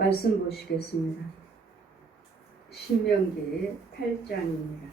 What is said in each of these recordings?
말씀 보시겠습니다. 신명기 8장입니다.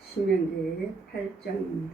신명기 8장입니다.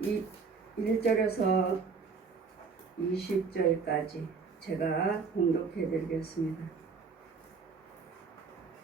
이 1절에서 20절까지 제가 봉독해 드리겠습니다.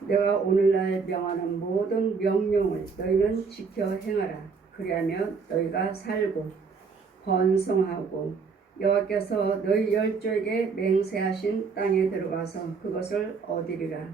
내가 오늘날 명하는 모든 명령을 너희는 지켜 행하라. 그리하면 너희가 살고 번성하고 여호와께서 너희 열조에게 맹세하신 땅에 들어가서 그것을 얻으리라.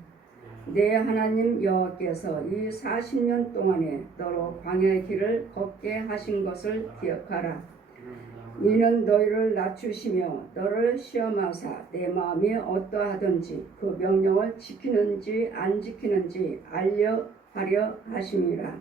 내 하나님 여호와께서 이 40년 동안에 너로 광야의 길을 걷게 하신 것을 기억하라. 이는 너희를 낮추시며 너를 시험하사 내 마음이 어떠하든지 그 명령을 지키는지 안 지키는지 알려하려 하심이라.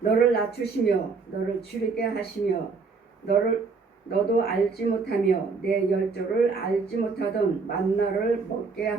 너를 낮추시며 너를 줄이게 하시며 너도 알지 못하며 내 열조를 알지 못하던 만나를 먹게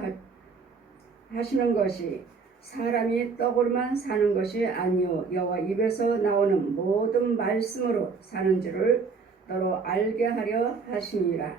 하시는 것이 사람이 떡으로만 사는 것이 아니요 여호와 입에서 나오는 모든 말씀으로 사는 줄을 너로 알게 하려 하심이라.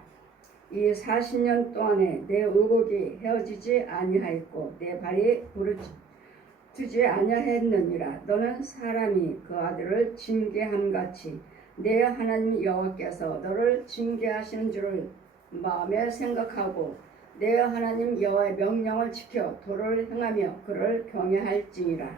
이 40년 동안에 내 의복이 헤어지지 아니하였고 내 발이 부르트지 아니하였느니라. 너는 사람이 그 아들을 징계함같이 내 하나님 여호와께서 너를 징계하시는 줄을 마음에 생각하고 내 하나님 여호와의 명령을 지켜 도를 행하며 그를 경외할지니라.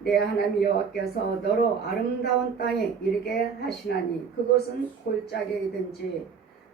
내 하나님 여호와께서 너로 아름다운 땅에 이르게 하시나니 그것은 골짜기이든지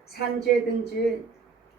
산지이든지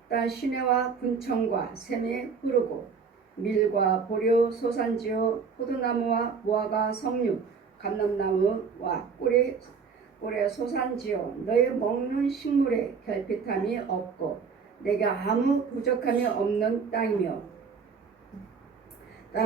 땅 시내와 군청과 샘이 흐르고 밀과 보려 소산지요 포도나무와 무화과 석류 감람나무와 꿀의 소산지요 너희 먹는 식물에 결핍함이 없고 내게 아무 부족함이 없는 땅이며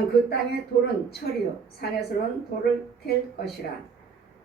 그 땅의 돌은 철이요 산에서는 돌을 캘 것이라.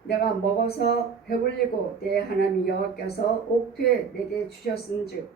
내가 먹어서 배불리고 내 하나님 여호와께서 옥토에 내게 주셨은즉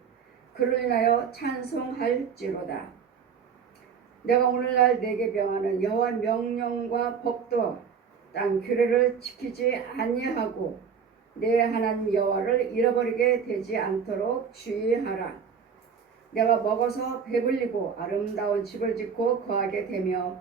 그를 인하여 찬송할지로다. 내가 오늘날 내게 명하는 여호와 명령과 법도 땅 규례를 지키지 아니하고 내 하나님 여호와를 잃어버리게 되지 않도록 주의하라. 내가 먹어서 배불리고 아름다운 집을 짓고 거하게 되며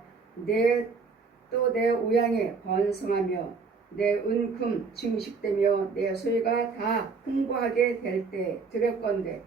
또 내 우양에 번성하며 내 은금 증식되며 내 소유가 다 풍부하게 될 때 두렵건대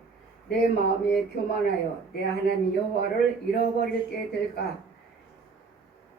내 마음이 교만하여 내 하나님 여호와를 잃어버리게 될까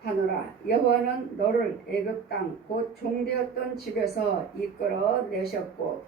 하노라. 여호와는 너를 애굽 땅 곧 종되었던 집에서 이끌어 내셨고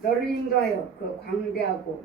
너를 인도하여 그 광대하고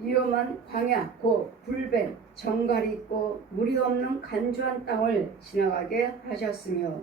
위험한 광야 곧 불뱀 정갈이 있고 물이 없는 간주한 땅을 지나가게 하셨으며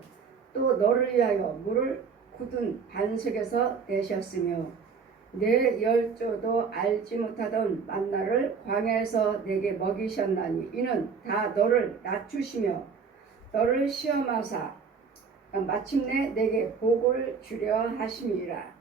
또 너를 위하여 물을 굳은 반석에서 내셨으며 내 열조도 알지 못하던 만나를 광야에서 내게 먹이셨나니 이는 다 너를 낮추시며 너를 시험하사 마침내 내게 복을 주려 하심이라.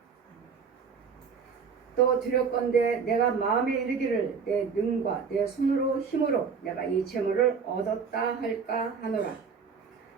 또 두렵건대 내가 마음에 이르기를 내 능과 내 손으로 힘으로 내가 이 재물을 얻었다 할까 하노라.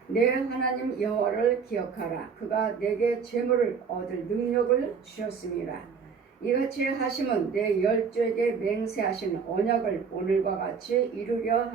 내 하나님 여호와를 기억하라. 그가 내게 재물을 얻을 능력을 주셨음이라. 이같이 하심은 내 열조에게 맹세하신 언약을 오늘과 같이 이루려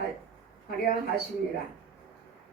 하려 하심이라.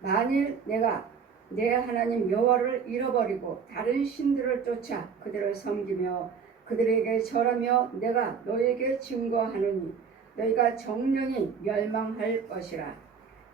만일 내가 내 하나님 여호와를 잃어버리고 다른 신들을 쫓아 그들을 섬기며 그들에게 절하며 내가 너에게 증거하노니 너희가 정령이 멸망할 것이라.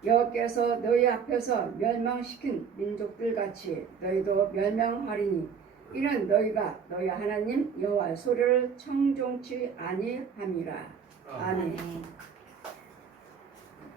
여호와께서 너희 앞에서 멸망시킨 민족들같이 너희도 멸망하리니 이는 너희가 너희 하나님 여호와의 소리를 청종치 아니함이라. 아멘.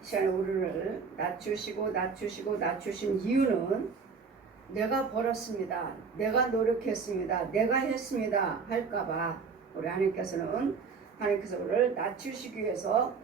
시간에 우리를 낮추신 이유는 내가 벌었습니다. 내가 노력했습니다. 내가 했습니다. 할까봐 우리 하나님께서 우리를 낮추시기 위해서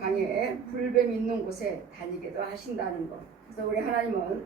광야에 불뱀이 있는 곳에 다니기도 하신다는 것. 그래서 우리 하나님은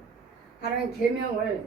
하나님 계명을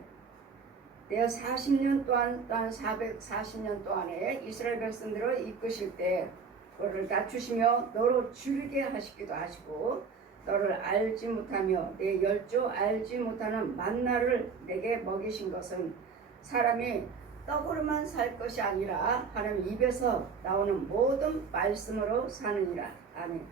내 40년 동안 또한 440년 동안에 이스라엘 백성들을 이끄실 때 그를 낮추시며 너로 줄이게 하시기도 하시고 너를 알지 못하며 내 열조 알지 못하는 만나를 내게 먹이신 것은 사람이 떡으로만 살 것이 아니라 하나님 입에서 나오는 모든 말씀으로 사느니라. 아멘.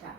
자,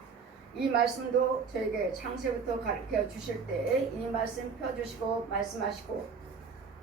이 말씀도 저에게 창세부터 가르쳐 주실 때 이 말씀 펴주시고 말씀하시고,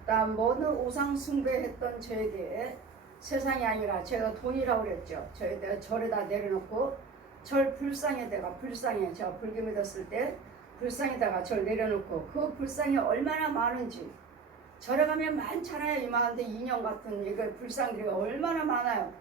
다음 모든 우상 숭배했던 저에게 세상이 아니라 제가 돈이라고 그랬죠. 저에게 절에다 내려놓고 절 불상에다가, 불상에 제가 불교 믿었을 때 불상에다가 절 내려놓고 그 불상이 얼마나 많은지, 절에 가면 많잖아요. 이만한데 인형 같은 이거 불상들이 얼마나 많아요.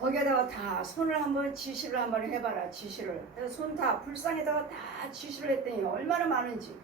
거기에다가 다 손을 한번 지시를 한번 해봐라. 지시를 손 다 불상에다가 다 지시를 했더니 얼마나 많은지,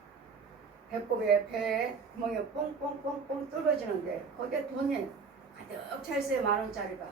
배꼽에 배에 구멍이 뽕뽕뽕뽕 뚫어지는데 거기에 돈이 가득 차 있어요. 10,000원짜리가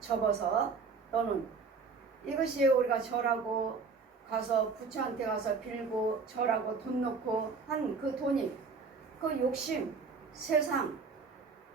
접어서. 또는 이것이 우리가 절하고 가서 부처한테 가서 빌고 절하고 돈 넣고 한 그 돈이, 그 욕심, 세상,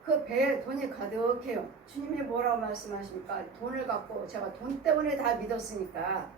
그 배에 돈이 가득해요. 주님이 뭐라고 말씀하십니까? 돈을 갖고, 제가 돈 때문에 다 믿었으니까,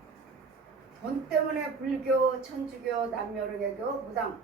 돈 때문에 불교, 천주교, 남녀르개교, 무당,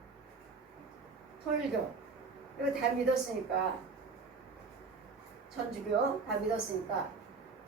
통일교 이거 다 믿었으니까, 천주교 다 믿었으니까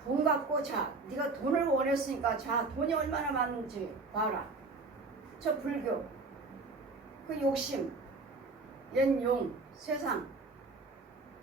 돈 갖고, 자 네가 돈을 원했으니까 자 돈이 얼마나 많은지 봐라. 저 불교 그 욕심, 옛용, 세상,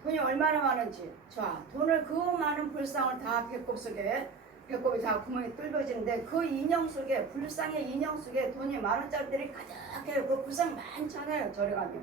돈이 얼마나 많은지, 자 돈을, 그 많은 불상을 다 배꼽 속에, 배꼽이 다 구멍이 뚫어지는데 그 인형 속에, 불상의 인형 속에 돈이 10,000원짜리들이 가득해요. 그 불상 많잖아요. 절에 가면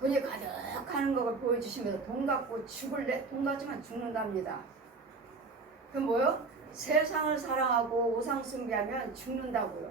돈이 가득하는 걸 보여주시면서 돈 갖고 죽을래? 돈 갖지만 죽는답니다. 그 뭐요? 세상을 사랑하고 우상 숭배하면 죽는다고요.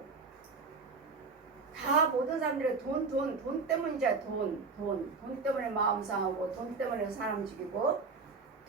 다 모든 사람들이 돈 때문이죠. 돈 때문에 마음 상하고, 돈 때문에 사람 죽이고,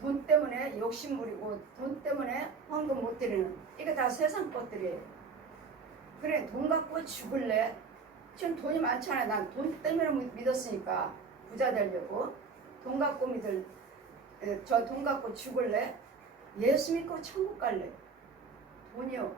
돈 때문에 욕심 부리고, 돈 때문에 헌금 못 드리는, 이게 다 세상 것들이에요. 그래, 돈 갖고 죽을래? 지금 돈이 많잖아요. 난 돈 때문에 믿었으니까 부자 되려고. 돈 갖고 저 돈 갖고 죽을래? 예수 믿고 천국 갈래? 돈이요,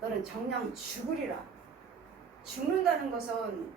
너는 정녕 죽으리라. 죽는다는 것은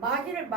마귀를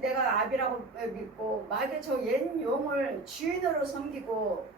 내가 아비라고 믿고, 마귀 저 옛 용을 주인으로 섬기고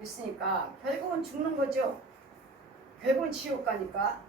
있으니까 결국은 죽는 거죠. 결국은 지옥 가니까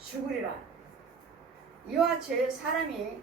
죽으리라. 이와 같이 사람이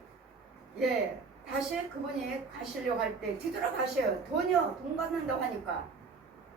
다시 그분이 가시려고 할 때 뒤돌아가셔요. 돈 받는다고 하니까,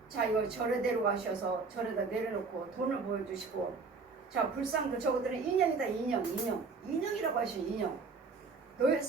자 이거 절에 내려가셔서 절에다 내려놓고 돈을 보여주시고, 자 불상도 저것들은 인형이다. 인형이라고 하시죠. 인형. 너희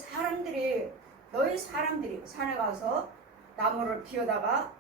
사람들이 산에 가서 나무를 비워다가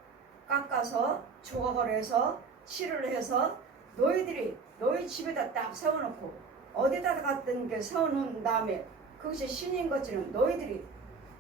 깎아서 조각을 해서 칠을 해서 너희 집에다 딱 세워놓고, 어디다 갔던 게 세워놓은 다음에 그것이 신인 것처럼 너희들이,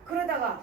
그러다가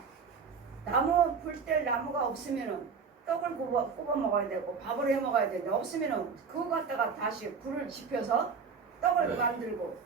나무 불 뗄 나무가 없으면은 떡을 굽어 먹어야 되고 밥을 해 먹어야 되는데, 없으면은 그거 갖다가 다시 불을 지펴서 떡을 만들고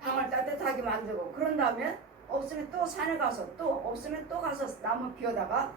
방을 따뜻하게 만들고, 그런 다음에 없으면 또 산에 가서, 또 없으면 또 가서 나무 비워다가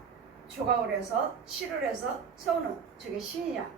조각을 해서 칠을 해서 세우는, 저게 신이냐?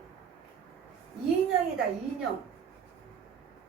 인형이다. 인형.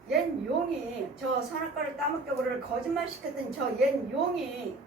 옛 용이, 저 산악가를 따먹게 우리를 거짓말 시켰던 저 옛 용이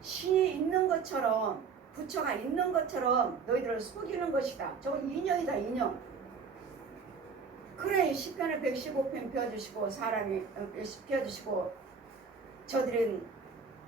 신이 있는 것처럼, 부처가 있는 것처럼 너희들을 속이는 것이다. 저거 인형이다. 인형. 그래, 시편을 115편 펴주시고, 사람이 펴주시고, 저들은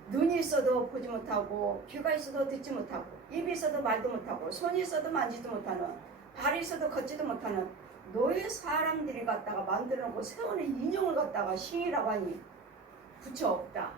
눈이 있어도 보지 못하고, 귀가 있어도 듣지 못하고, 입이 있어도 말도 못하고, 손이 있어도 만지도 못하는, 발이 있어도 걷지도 못하는 너희 사람들이 갖다가 만들어놓고 세우는 인형을 갖다가 신이라고 하니 부처 없다.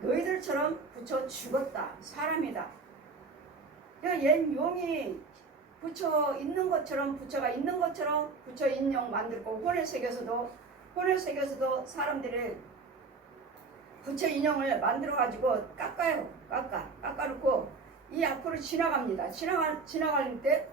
너희들처럼 부처 죽었다. 사람이다. 옛 용이 부처 있는 것처럼, 부처가 있는 것처럼 부처 인형 만들고, 혼에 새겨서도 사람들이 부처 인형을 만들어 가지고 깎아요. 깎아놓고 이 앞으로 지나갑니다. 지나갈 때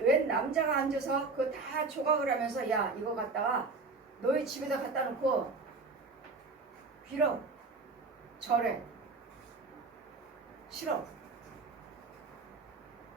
웬 남자가 앉아서 그 다 조각을 하면서, 야 이거 갖다가 너희 집에다 갖다 놓고 빌어, 절해. 싫어.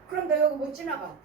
그럼 너 여기 못 지나가.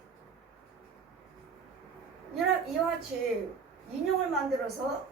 이와 같이 인형을 만들어서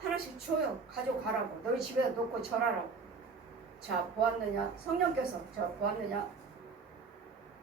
하나씩 줘요. 가져가라고. 너희 집에다 놓고 절하라고. 자, 보았느냐? 성령께서 자, 보았느냐?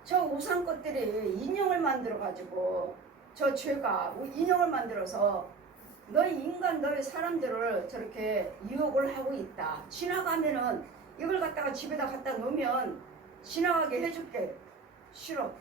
저 우상 것들이 인형을 만들어 가지고 저 죄가 인형을 만들어서 너희 인간 너희 사람들을 저렇게 유혹을 하고 있다. 지나가면은 이걸 갖다가 집에다 갖다 놓으면 지나가게 해줄게. 싫어.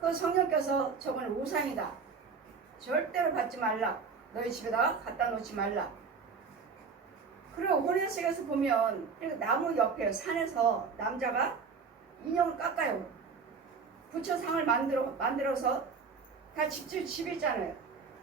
그 성령께서 저건 우상이다. 절대로 받지 말라. 너희 집에다 갖다 놓지 말라. 그리고 혼인색에서 보면 나무 옆에 산에서 남자가 인형을 깎아요. 부처상을 만들어서 다 직접 집에 있잖아요.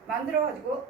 만들어가지고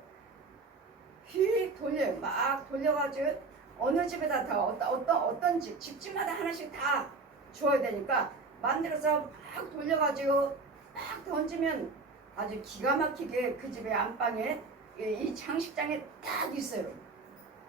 휙 돌려요. 막 돌려가지고 어느 집에다 다 어떤 집집마다 하나씩 다 주어야 되니까 만들어서 막 돌려가지고 막 던지면 아주 기가 막히게 그 집의 안방에 이 장식장에 딱 있어요.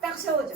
딱 세워져.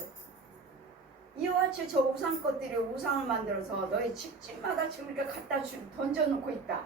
이와 같이 저 우상 것들이 우상을 만들어서 너희 집집마다 지금 이렇게 갖다 던져놓고 있다.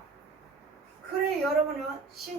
그래 여러분은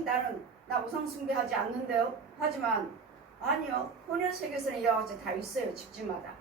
나는 나 우상 숭배하지 않는데요. 하지만 아니요. 혼혈세계에서는 이와 같이 다 있어요. 집집마다.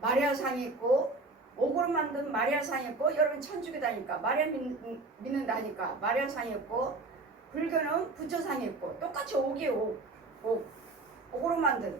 마리아상이 있고 옥으로 만든 마리아상이 있고 여러분 천주교다니까 마리아 믿는다니까 마리아상이 있고 불교는 부처상이 있고 똑같이 옥이에요. 옥으로 만든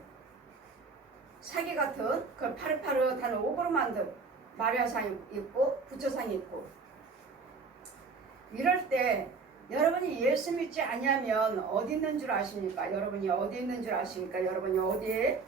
사기 같은 그 파릇파릇한 옥으로 만든 마리아상이 있고 부처상이 있고 이럴 때 여러분이 예수 믿지 아니하면 어디 있는 줄 아십니까? 여러분이 어디 있는 줄 아십니까? 여러분이 어디에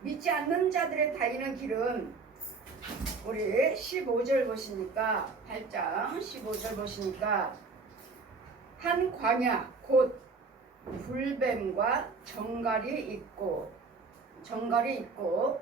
믿지 않는 자들의 다니는 길은 우리 15절 보시니까 8장 15절 보시니까 한 광야 곧 불뱀과 정갈이 있고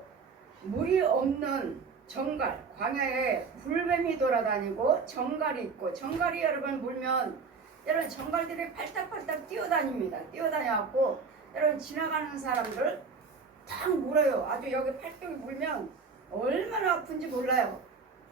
물이 없는 정갈 광야에 불뱀이 돌아다니고 정갈이 있고 정갈이 여러분 물면 여러분 정갈들이 팔딱팔딱 뛰어다닙니다. 뛰어다녀갖고 여러분 지나가는 사람들 딱 물어요. 아주 여기 팔뚝이 물면 얼마나 아픈지 몰라요.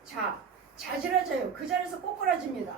자 자지러져요. 그 자리에서 꼬꾸라집니다.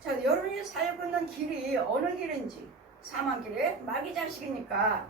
자 여러분이 살고 있는 길이 어느 길인지 사망길에 마귀 자식이니까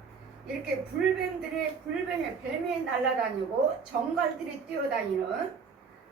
이렇게 뱀이 날아다니고 정갈들이 뛰어다니는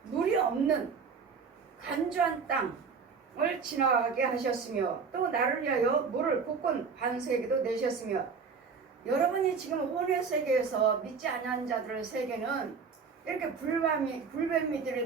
물이 없는 간주한 땅을 지나가게 하셨으며 또 나를 위하여 물을 굳건 반세계도 내셨으며 여러분이 지금 혼의 세계에서 믿지 않는 자들의 세계는 이렇게 불뱀이들이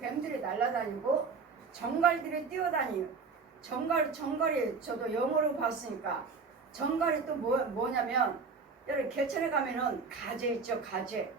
뱀들이 날아다니고 정갈들이 뛰어다니는 정갈이 저도 영어로 봤으니까 정갈이 또 뭐냐면 여러분 개천에 가면은 가재 있죠. 가재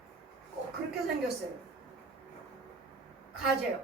꼭 그렇게 생겼어요. 가재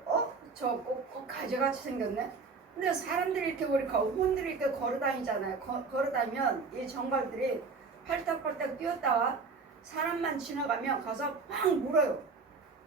저 꼭 가재같이 생겼네. 근데 사람들이 이렇게 우리 혼들이 이렇게 걸어다니잖아요. 걸어다니면 이 정갈들이 팔딱팔딱 뛰었다가 사람만 지나가면 가서 팍 물어요.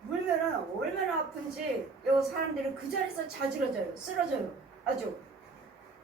물면은 얼마나 아픈지 이 사람들이 그 자리에서 자지러져요. 쓰러져요. 아주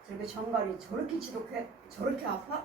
저렇게 정갈이 저렇게 지독해? 저렇게 아파?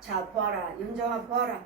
자 보아라. 윤정아 보아라.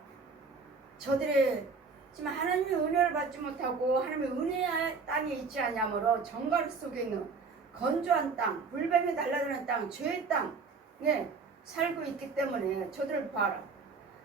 저들이 지금 하나님의 은혜를 받지 못하고 하나님의 은혜의 땅에 있지 않냐므로 정갈 속에 있는 건조한 땅, 불뱀이 날아다니는 땅, 죄의 땅에 살고 있기 때문에 저들을 봐라.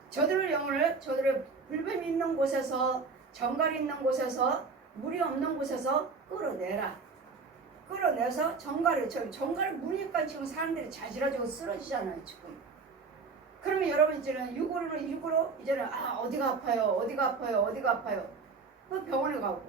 저들의 영혼을 저들의 불뱀이 있는 곳에서 정갈이 있는 곳에서 물이 없는 곳에서 끌어내서 정갈을 무니까 지금 사람들이 자지러지고 쓰러지잖아요 지금. 그러면 여러분 이제는 육으로 이제는 어디가 아파요 그 병원에 가고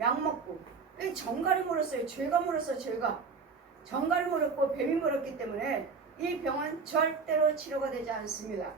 약 먹고 정갈이 물었어요. 죄가 물었어요. 정갈이 물었고 뱀이 물었기 때문에 이 병은 절대로 치료가 되지 않습니다.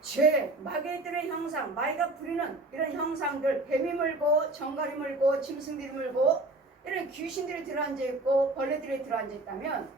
죄, 마귀들의 형상, 마귀가 부리는 이런 형상들, 뱀이 물고 정갈이 물고 짐승들이 물고 이런 귀신들이 들어앉아있고 벌레들이 들어앉아있다면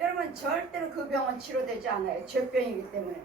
여러분 절대로 그 병은 치료되지 않아요. 죄병이기 때문에.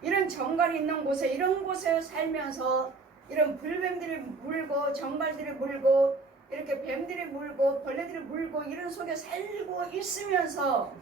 이런 정갈이 있는 곳에 이런 곳에 살면서 이런 불뱀들이 물고 정갈들이 물고 이렇게 뱀들이 물고 벌레들이 물고 이런 속에 살고 있으면서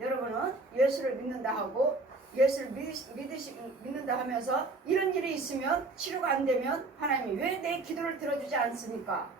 여러분은 예수를 믿는다 하고 예수를 믿는다 하면서 이런 일이 있으면 치료가 안 되면 하나님이 왜 내 기도를 들어주지 않습니까?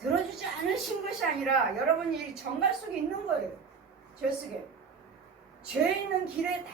들어주지 않으신 것이 아니라 여러분이 정갈 속에 있는 거예요. 죄 속에. 죄 있는 길에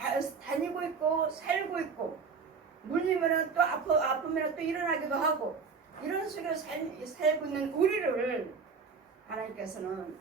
다니고 있고 살고 있고 물리면 또 아프면 또 일어나기도 하고 이런 속에 살고 있는 우리를 하나님께서는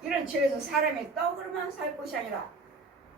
이런 죄에서 사람이 떡으로만 살 것이 아니라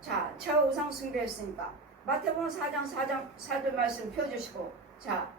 자, 우상 숭배했으니까 마태복음 4장 4절 말씀 펴주시고 자,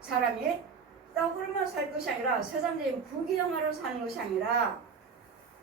사람이 떡으로만 살 것이 아니라 세상적인 부귀영화로 사는 것이 아니라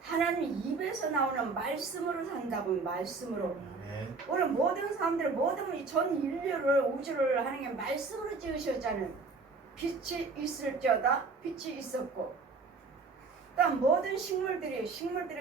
하나님 입에서 나오는 말씀으로 산다고. 말씀으로. 오늘 모든 사람들 모든 전 인류를 우주를 하나님의 말씀으로 지으셨잖아요. 빛이 있을지어다 빛이 있었고 또 모든 식물들이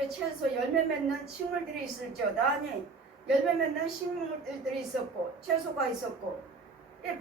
채소 열매 맺는 식물들이 있을지어다 아니 열매 맺는 식물들이 있었고 채소가 있었고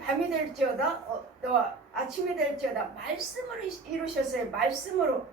밤이 될지어다 또 아침이 될지어다 말씀으로 이루셨어요. 말씀으로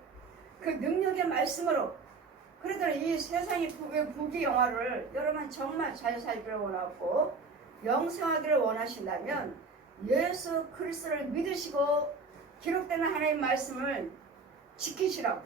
그 능력의 말씀으로. 그러더니 이 세상의 부귀영화를 여러분 정말 잘 살기를 원하고 영생하기를 원하신다면 예수 그리스도를 믿으시고 기록되는 하나님의 말씀을 지키시라고.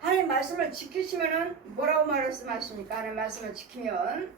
하나님의 말씀을 지키시면은 뭐라고 말씀하십니까? 하나님의 말씀을 지키면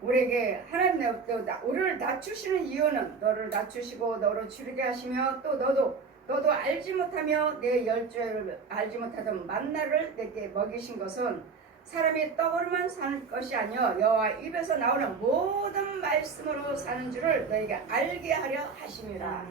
우리에게 하나님 우리를 낮추시는 이유는 너를 낮추시고 너를 줄이게 하시며 또 너도 알지 못하며 내 열조를 알지 못하던 만나를 내게 먹이신 것은 사람이 떡으로만 사는 것이 아니여 여호와 입에서 나오는 모든 말씀으로 사는 줄을 너에게 알게 하려 하심이라.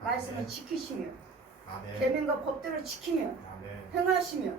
말씀을 지키시며 계명과 법대로 지키며 행하시며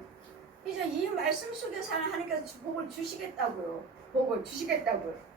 이제 이 말씀 속에 사는 하나님께서 복을 주시겠다고요. 복을 주시겠다고요.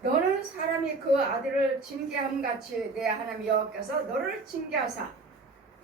너는 사람이 그 아들을 징계함 같이 내 하나님 여호와께서 너를 징계하사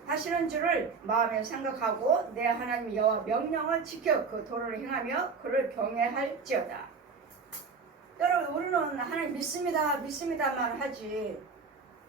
하시는 줄을 마음에 생각하고 내 하나님 여호와 명령을 지켜 그 도를 행하며 그를 경외할지어다. 여러분 우리는 하나님 믿습니다만 하지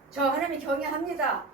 저 하나님 경외합니다만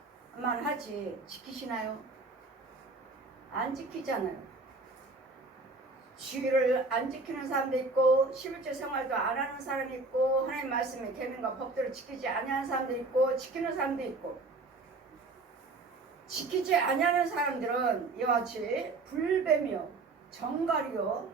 하지 지키시나요? 안 지키잖아요. 주의를 안 지키는 사람도 있고 11조 생활도 안 하는 사람이 있고 하나님 말씀의 계명과 법대로 지키지 아니하는 사람도 있고 지키는 사람도 있고 지키지 아니하는 사람들은 이와 같이 불뱀이요 정갈이요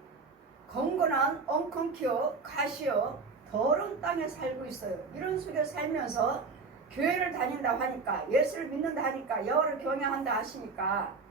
건건한 엉겅퀴요 가시요 더러운 땅에 살고 있어요. 이런 속에 살면서 교회를 다닌다 하니까 예수를 믿는다 하니까 여호와를 경외한다 하시니까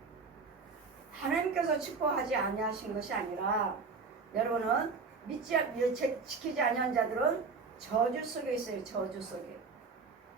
하나님께서 축복하지 아니하신 것이 아니라 여러분은 지키지 아니한 자들은 저주 속에 있어요. 저주 속에.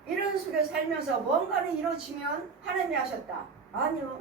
이런 속에 살면서 뭔가는 이루어지면 하나님이 하셨다. 아니요.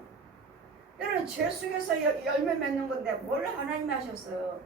여러분 죄 속에서 열매 맺는 건데 뭘 하나님이 하셨어요.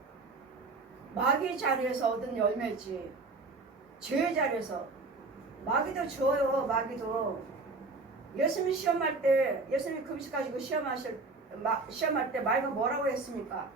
마귀 자리에서 얻은 열매지. 죄 자리에서. 마귀도 줘요. 마귀도. 예수님 시험할 때 예수님 금식 가지고 시험할 때 마귀가 뭐라고 했습니까?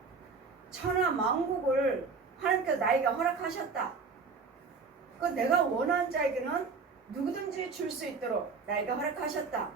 천하 만국을 하나님께서 나에게 허락하셨다. 그 내가 원하는 자에게는 누구든지 줄 수 있도록 나에게 허락하셨다.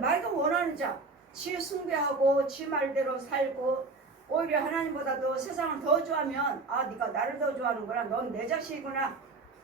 마귀가 원하는 자, 지 숭배하고 지 말대로 살고 오히려 하나님보다도 세상을 더 좋아하면 아 네가 나를 더 좋아하는구나. 넌 내 자식이구나.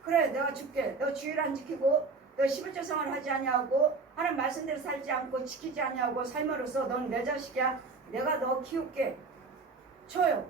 그래 내가 줄게. 너 주의를 안 지키고 너 11조 생활을 하지 아니하고 하나님 말씀대로 살지 않고 지키지 아니하고 삶으로써 넌 내 자식이야. 내가 너 키울게. 줘요.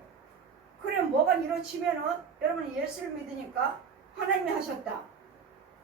그래 뭐가 이루어지면은 여러분이 예수를 믿으니까 하나님이 하셨다.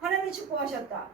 하나님이 축복하셨다.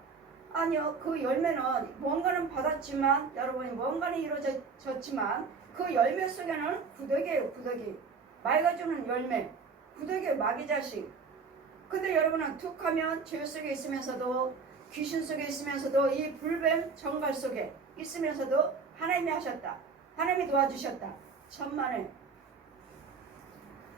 아니요. 그 열매는 뭔가는 받았지만 여러분이 뭔가는 이루어졌지만 그 열매 속에는 구더기예요. 구더기. 마귀가 주는 열매. 구더기예요. 마귀 자식. 근데 여러분은 툭 하면 죄 속에 있으면서도 귀신 속에 있으면서도 이 불뱀 정갈 속에 있으면서도 하나님이 하셨다. 하나님이 도와주셨다. 천만에.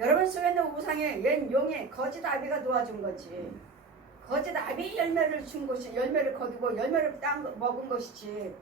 여러분 속에 있는 우상의 옛 용의 거짓 아비가 도와준 거지. 거짓 아비 열매를 준 것이 열매를 거두고 열매를 먹은 것이지.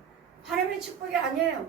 하나님의 축복이 아니에요.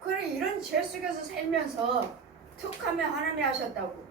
그래 이런 죄 속에서 살면서 툭 하면 하나님이 하셨다고.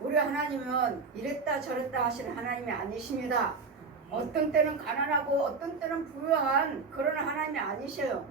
우리 하나님은 이랬다 저랬다 하시는 하나님이 아니십니다. 어떤 때는 가난하고 어떤 때는 부유한 그런 하나님이 아니셔요.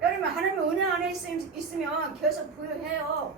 여러분 하나님의 은혜 안에 있으면 계속 부유해요.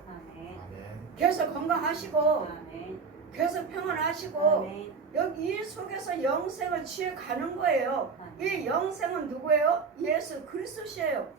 계속 건강하시고 계속 평안하시고 아멘. 여기 이 속에서 영생을 취해 가는 거예요. 이 영생은 누구예요? 예수 그리스도시에요.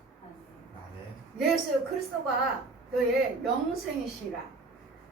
아멘. 예수 그리스도가 너의 영생이시라.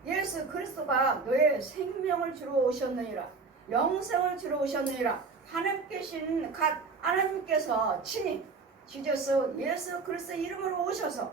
예수 그리스도가 너의 생명을 주러 오셨느니라. 영생을 주러 오셨느니라. 하나님께신 갓 하나님께서 친히 지저스 예수 그리스도 이름으로 오셔서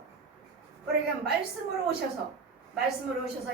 우리에게 말씀으로 오셔서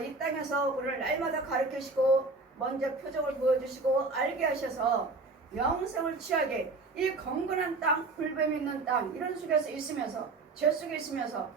이 땅에서 우리를 날마다 가르치시고 먼저 표적을 보여주시고 알게 하셔서 영생을 취하게 이 건건한 땅, 불뱀 있는 땅 이런 속에서 있으면서 죄 속에 있으면서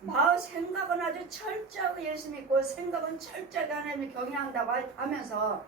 마음 생각은 아주 철저하게 예수 믿고 생각은 철저하게 하나님을 경외한다고 하면서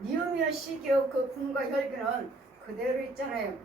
니음이여 시기여 그 분과 혈기는 그대로 있잖아요.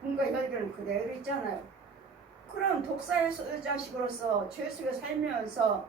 분과 혈기는 그대로 있잖아요. 그럼 독사의 자식으로서 죄 속에 살면서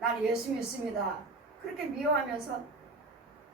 나는 예수 믿습니다. 그렇게 미워하면서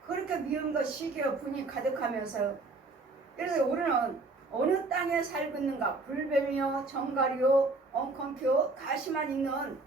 그렇게 미움과 시기와 분이 가득하면서 그래서 우리는 어느 땅에 살고 있는가 불뱀이요 정갈이요 엉겅퀴요 가시만 있는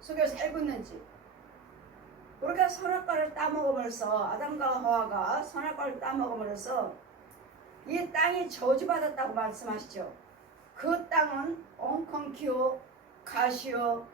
속에 살고 있는지 우리가 선악과를 따먹으면서 아담과 하와가 선악과를 따먹으면서 이 땅이 저주받았다고 말씀하시죠. 그 땅은 엉겅퀴요 가시요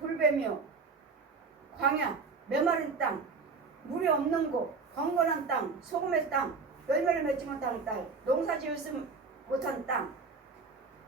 불뱀이요 광야 메마른 땅 물이 없는 곳 건건한 땅 소금의 땅 열매를 맺지 못하는 땅 농사 지으지 못한 땅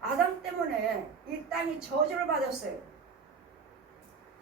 아담 때문에 이 땅이 저주를 받았어요.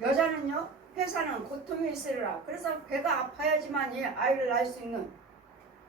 여자는요 회사는 고통이 있으리라. 그래서 배가 아파야지만이 아이를 낳을 수 있는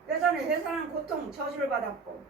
여자는 회사는 고통 저주를 받았고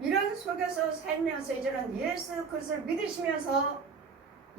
이런 속에서 살면서 이제는 예수 그리스도를 믿으시면서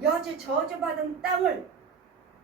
여지 저주받은 땅을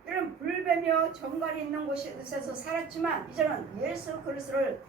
이런 불뱀이여 정갈이 있는 곳에서 살았지만 이제는 예수 그리스도를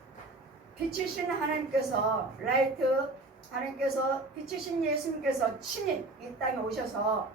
빛이신 하나님께서 라이트 하나님께서 빛이신 예수님께서 친히 이 땅에 오셔서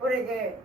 우리에게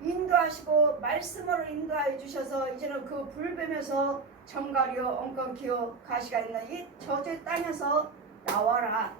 인도하시고 말씀으로 인도하여 주셔서 이제는 그 불뱀에서 정갈이요 엉겅퀴요 가시가 있는 이 저주의 땅에서 나와라.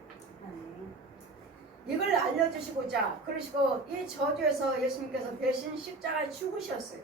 이걸 알려주시고자 그러시고 이 저주에서 예수님께서 대신 십자가에 죽으셨어요.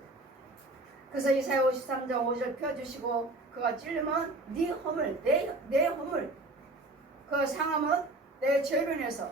그래서 이사야 53장 5절 펴주시고 그가 찔리면 네 허물 내 허물 그 상함은 내 죄로 인해서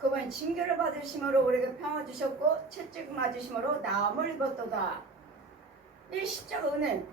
그분이 징계를 받으심으로 우리에게 평화 주셨고 채찍 맞으심으로 나음을 입었도다. 이 십자가 은혜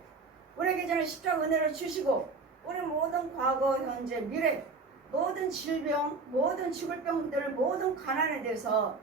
우리에게 저는 십자가 은혜를 주시고 우리 모든 과거 현재 미래 모든 질병 모든 죽을 병들 모든 가난에 대해서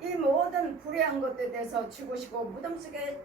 이 모든 불의한 것들에 대해서 죽으시고 무덤 속에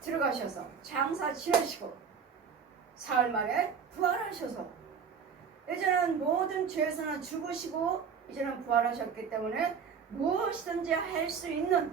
들어가셔서 장사 지내시고 사흘 만에 부활하셔서 이제는 모든 죄에서는 죽으시고 이제는 부활하셨기 때문에 무엇이든지 할 수 있는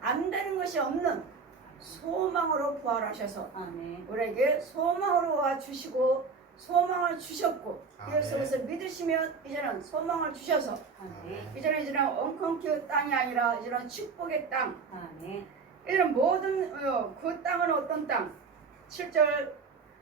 안 되는 것이 없는 소망으로 부활하셔서 아멘. 우리에게 소망으로 와주시고 소망을 주셨고 아멘. 예수님을 믿으시면 이제는 소망을 주셔서 아멘. 이제는 엉겅퀴 땅이 아니라 이제는 축복의 땅 아멘. 이런 모든 그 땅은 어떤 땅 7절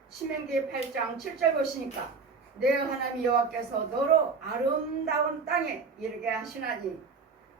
신명기 8장 7절 보시니까 내 하나님 여호와께서 너로 아름다운 땅에 이르게 하시나니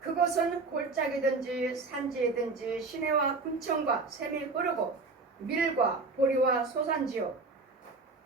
그곳은 골짜기든지 산지이든지 시내와 군청과 샘이 흐르고 밀과 보리와 소산지요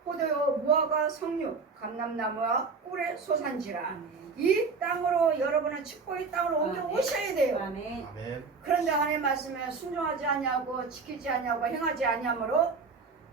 포도요 무화과 석류 감람나무와 꿀의 소산지라. 아멘. 이 땅으로 여러분은 축복의 땅으로 옮겨 아멘. 오셔야 돼요. 아멘. 아멘. 그런데 하나님 말씀에 순종하지 아니하고 지키지 아니하고 행하지 아니하므로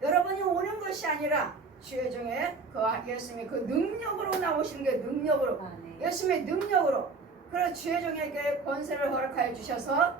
여러분이 오는 것이 아니라 주의 중에 그 예수님이 그 능력으로 나오시는 게 능력으로 아멘. 예수님의 능력으로 그래서 주의 종에게 권세를 허락하여 주셔서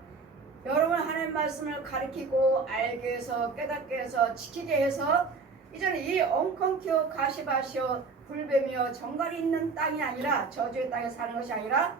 여러분 하나님 말씀을 가르치고 알게 해서 깨닫게 해서 지키게 해서 이제는 이 엉겅퀴어 가시바시어 불뱀이여 정갈이 있는 땅이 아니라 저주의 땅에 사는 것이 아니라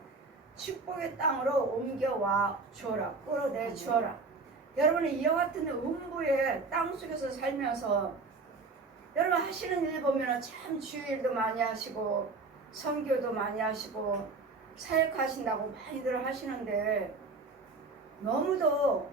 축복의 땅으로 옮겨와 주어라 끌어내 주어라. 여러분이 이와 같은 음부의 땅 속에서 살면서 여러분 하시는 일 보면 참 주일도 많이 하시고 선교도 많이 하시고 사역하신다고 많이들 하시는데 너무도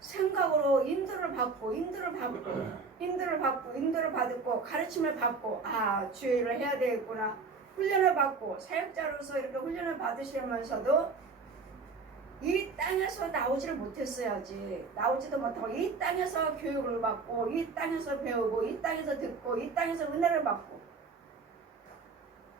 생각으로 인도를 받고 가르침을 받고 주의 일을 해야 되겠구나 훈련을 받고 사역자로서 이렇게 훈련을 받으시면서도 이 땅에서 나오지를 못했어야지. 나오지도 못하고 이 땅에서 교육을 받고 이 땅에서 배우고 이 땅에서 듣고 이 땅에서 은혜를 받고,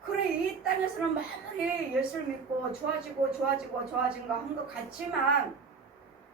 그래 이 땅에서는 마무리 예수를 믿고 좋아지고 좋아진 거 한 것 같지만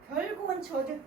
결국은 저주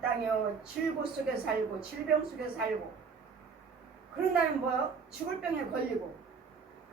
땅이요, 질고 속에 살고 질병 속에 살고, 그런 다음에 뭐요? 죽을 병에 걸리고,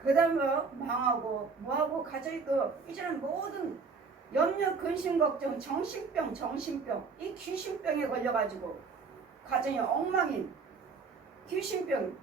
그 다음에 뭐요? 망하고 뭐하고 가져있고, 이제는 모든 염려, 근심, 걱정, 정신병, 이 귀신병에 걸려가지고 가정이 엉망인 귀신병,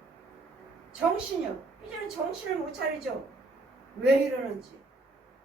정신이요. 이제는 정신을 못 차리죠. 왜 이러는지.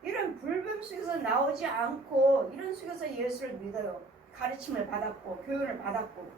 이런 불뱀 속에서 나오지 않고 이런 속에서 예수를 믿어요. 가르침을 받았고 교훈을 받았고,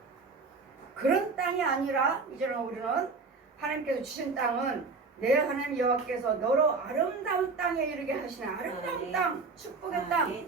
그런 땅이 아니라 이제는 우리는 하나님께서 주신 땅은 내 하나님 여호와께서 너로 아름다운 땅에 이르게 하시는 아름다운 땅, 축복의 땅,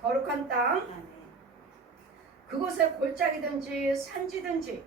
거룩한 땅, 그곳에 골짜기든지 산지든지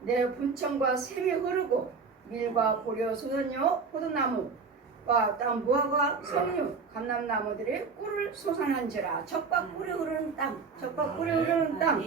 내 분청과 샘이 흐르고 밀과 보려 소선요 포도나무와 땅 무화과 석류 감람나무들이 꿀을 솟아난지라. 적과 꿀이 흐르는 땅, 적과 꿀이 흐르는 땅,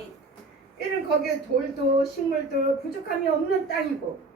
이는 거기에 돌도 식물도 부족함이 없는 땅이고,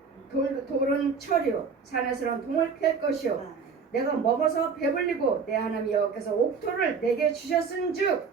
돌은 철이요 산에서는 동을 캘 것이요 내가 먹어서 배불리고 내 하나님 여호와께서 옥토를 내게 주셨은즉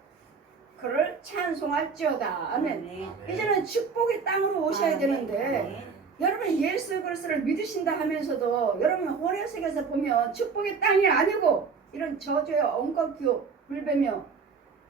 그를 찬송할지어다. 아멘. 이제는 축복의 땅으로 오셔야 되는데, 여러분 예수 그리스도를 믿으신다 하면서도 여러분 호레석에서 보면 축복의 땅이 아니고 이런 저주의 엉겅퀴요 불배며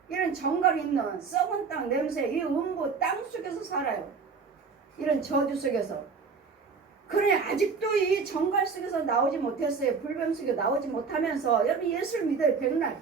이런 정갈이 있는 썩은 땅 냄새, 이 음부 땅 속에서 살아요. 이런 저주 속에서. 그래 아직도 이 정갈 속에서 나오지 못했어요. 불뱀 속에 나오지 못하면서 여러분 예수를 믿어요. 백날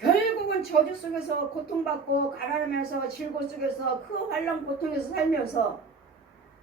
결국은 저주 속에서 고통받고 가난하면서 질고 속에서 그 환란 고통에서 살면서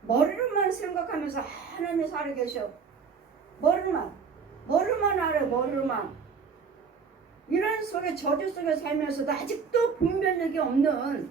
머리로만 생각하면서 하나님이 살아계셔. 머리로만 알아요. 머리로만. 이런 속에 저주 속에 살면서도 아직도 분별력이 없는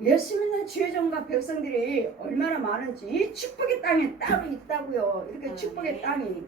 예수 믿는 주의종과 백성들이 얼마나 많은지, 이 축복의 땅에 따로 있다고요. 이렇게 축복의 땅이,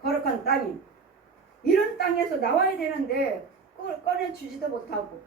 거룩한 땅이, 이런 땅에서 나와야 되는데 그걸 꺼내주지도 못하고,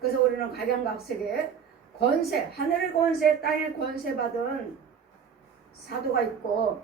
그래서 우리는 각양각색의 권세, 하늘의 권세, 땅의 권세 받은 사도가 있고,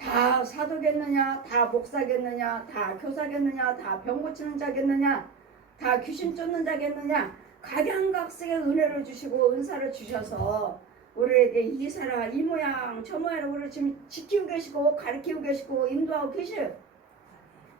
다 사도겠느냐, 다 목사겠느냐, 다 교사겠느냐, 다 병 고치는 자겠느냐, 다 귀신 쫓는 자겠느냐, 각양각색의 은혜를 주시고 은사를 주셔서 우리에게 이 사람 이 모양 저 모양을 우리를 지금 지키고 계시고 가르치고 계시고 인도하고 계셔요.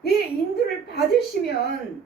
이 인도를 받으시면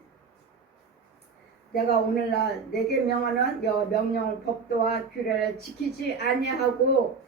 내가 오늘날 내게 명하는 명령을 법도와 규례를 지키지 아니하고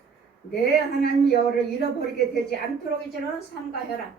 내 하나님 여호와를 잃어버리게 되지 않도록 이제는 삼가해라.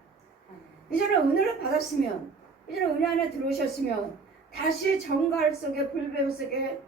이제는 은혜를 받았으면, 이제는 은혜 안에 들어오셨으면 다시 정갈 속에 불뱀 속에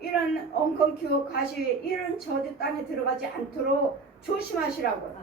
이런 엉겅퀴고 가시 이런 저주 땅에 들어가지 않도록 조심하시라고.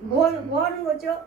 뭐 하는 거죠?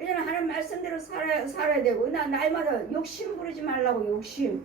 이제는 하나님 말씀대로 살아야 되고, 날마다 욕심 부리지 말라고. 욕심.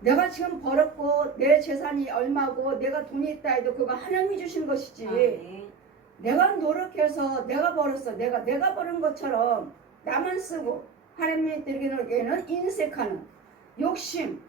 내가 지금 벌었고 내 재산이 얼마고 내가 돈이 있다 해도 그거 하나님이 주신 것이지. 내가 노력해서 내가 벌었어. 내가 버는 것처럼 나만 쓰고 하나님이 드리기에는 인색하는 욕심.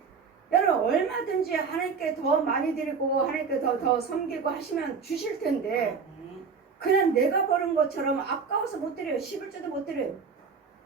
여러분 얼마든지 하나님께 더 많이 드리고 하나님께 더 섬기고 하시면 주실 텐데 그냥 내가 버는 것처럼 아까워서 못 드려요. 11조도 못 드려요.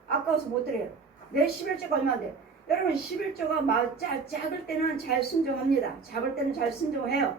아까워서 못 드려요. 내 11조가 얼마인데. 여러분 11조가 작을 때는 잘 순종합니다. 작을 때는 잘 순종해요.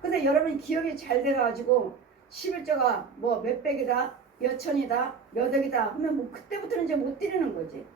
근데 여러분 기억이 잘 돼가지고 11조가 뭐 몇백이다 몇천이다 몇억이다 하면 뭐 그때부터는 이제 못 드리는 거지.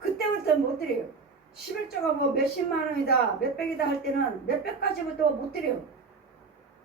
그때부터 못 드려요. 11조가 뭐 몇십만 원이다 몇백이다 할 때는 몇백까지부터 못 드려요.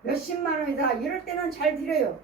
몇십만 원이다 이럴 때는 잘 드려요.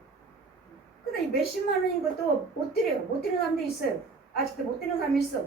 근데 이 몇십만 원인 것도 못 드려요. 못 드리는 사람도 있어요. 아직도 못 드리는 사람이 있어.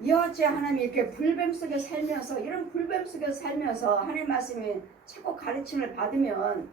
이와 같이 하나님이 이렇게 불뱀 속에 살면서, 이런 불뱀 속에 살면서 하나님 말씀이 자꾸 가르침을 받으면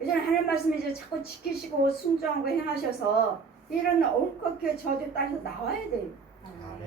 이제는 하나님 말씀이 이제 자꾸 지키시고 순종하고 행하셔서 이런 엉컥해 저주 땅에서 나와야 돼요.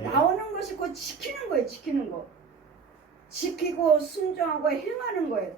나오는 것이 곧 지키는 거예요. 지키는 거. 지키고 순종하고 행하는 거예요.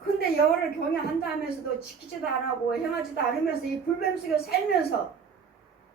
근데 여호와를 경외한다 하면서도 지키지도 않고 행하지도 않으면서 이 불뱀 속에 살면서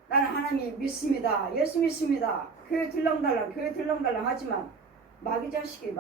나는 하나님 믿습니다. 예수 믿습니다. 교회 들렁달랑 하지만 마귀 자식.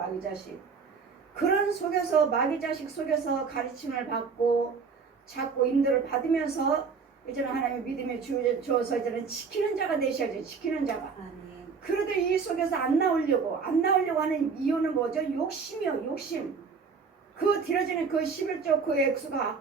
그런 속에서 마귀 자식 속에서 가르침을 받고 자꾸 인도를 받으면서 이제는 하나님의 믿음에 주어서 이제는 지키는 자가 되셔야죠. 지키는 자가. 그래도 이 속에서 안 나오려고 하는 이유는 뭐죠? 욕심이요. 욕심. 그 들여지는 그 11조 그 액수가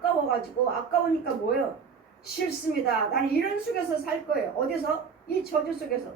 아까우니까 뭐예요? 싫습니다. 나는 이런 속에서 살 거예요. 어디서? 이 저주 속에서.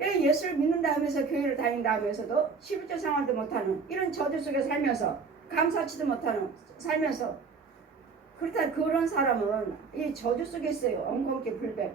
예수를 믿는다 하면서 교회를 다닌다 하면서도 11조 생활도 못하는 이런 저주 속에 살면서 감사치도 못하는 살면서 그런 사람은 이 저주 속에 있어요. 엉겅퀴 불백.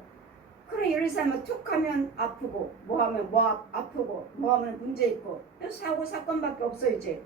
그런 이런 사람은 툭 하면 아프고 뭐 하면 아프고 뭐 하면 문제 있고 사고 사건밖에 없어 이제.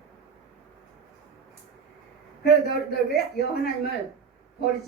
그래 너왜 하나님을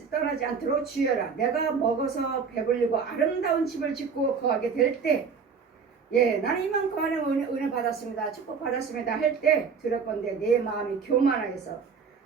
떠나지 않도록 주여라. 내가 먹어서 배불리고 아름다운 집을 짓고 거하게 될 때 나는 이만큼 하나님의 은혜 받았습니다. 축복 받았습니다. 할 때 두렵건대 내 마음이 교만하여서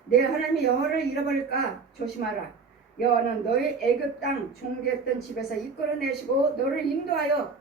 내 하나님의 여호와를 잃어버릴까 조심하라. 여호와는 너의 애굽 땅 종되었던 집에서 이끌어내시고 너를 인도하여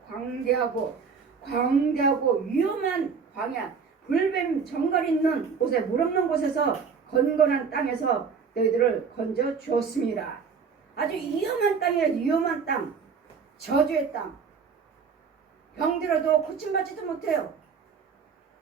광대하고 위험한 광야 불뱀 정갈 있는 곳에 물 없는 곳에서 건건한 땅에서 너희들을 건져 주었습니다. 아주 위험한 땅이에요. 위험한 땅. 저주의 땅. 병들어도 고침받지도 못해요.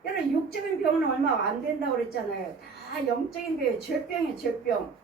여러분 육적인 병은 얼마 안 된다고 그랬잖아요. 다 영적인 병이에요. 죄병이에요. 죄병.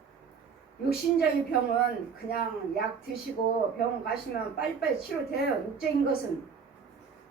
육신적인 병은 그냥 약 드시고 병원 가시면 빨리빨리 치료돼요. 육적인 것은.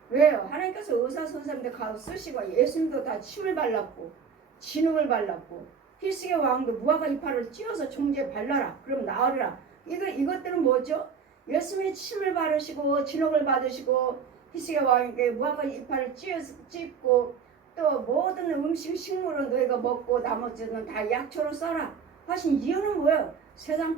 왜요? 하나님께서 의사 선생님들 가서 쓰시고 예수님도 다 침을 발랐고 진흙을 발랐고 히스기야 왕도 무화과 이파를 찧어서 종지에 발라라. 그럼 나으리라. 이것들은 뭐죠? 예수님이 침을 바르시고 진흙을 받으시고 히스기야 왕에게 무화과 이파를 찧고 또 모든 음식 식물은 너희가 먹고 나머지는 다 약초로 써라 하신 이유는 뭐예요? 세상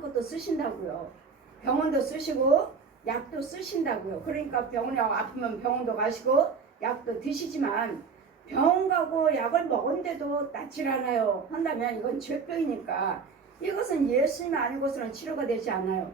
것도 쓰신다고요. 병원도 쓰시고 약도 쓰신다고요. 그러니까 병원에 아프면 병원도 가시고 약도 드시지만 병원 가고 약을 먹은데도 낫질 않아요. 한다면 이건 죄병이니까 이것은 예수님이 아니고서는 치료가 되지 않아요.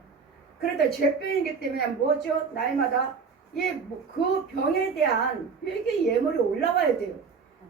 그래도 죄병이기 때문에 뭐죠? 날마다 그 병에 대한 회개 예물이 올라와야 돼요.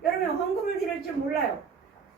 여러분 헌금을 드릴 줄 몰라요.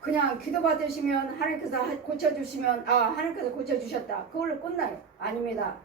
그냥 기도 받으시면 하나님께서 고쳐주시면 하나님께서 고쳐주셨다. 그걸로 끝나요. 아닙니다.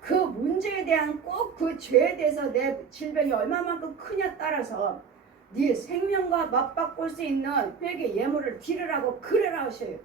그 문제에 대한 꼭 그 죄에 대해서 내 질병이 얼마만큼 크냐 따라서 네 생명과 맞바꿀 수 있는 회개 예물을 드리라고 그래라 하셔요.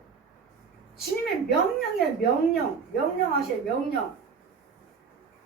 주님의 명령이에요. 명령하셔요. 명령.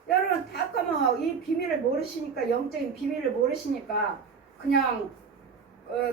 여러분 다까만 이 비밀을 모르시니까 영적인 비밀을 모르시니까 그냥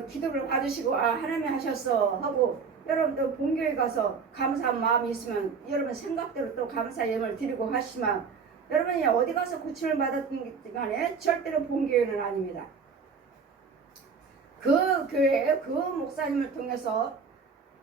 기도를 받으시고 하나님이 하셨어 하고 여러분도 본교회 가서 감사한 마음이 있으면 여러분 생각대로 또 감사 예물을 드리고 하시지만 여러분이 어디 가서 고침을 받았든 간에 절대로 본교회는 아닙니다. 그 교회에 그 목사님을 통해서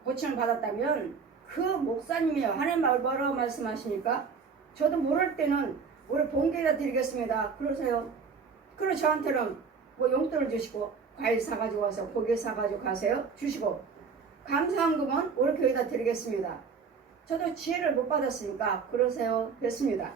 고침을 받았다면 그 목사님이 하나님 뭐라고 말씀하시니까 저도 모를 때는 우리 본교회에다 드리겠습니다. 그러세요. 그리고 저한테는 뭐 용돈을 주시고 과일 사가지고 와서 고기 사가지고 가세요. 주시고 감사한금은 우리 교회에다 드리겠습니다. 저도 지혜를 못 받았으니까 그러세요. 됐습니다.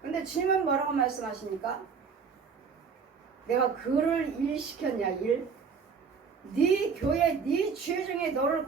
근데 주님은 뭐라고 말씀하십니까? 내가 그를 일 시켰냐 일? 네 교회 네 죄 중에 너를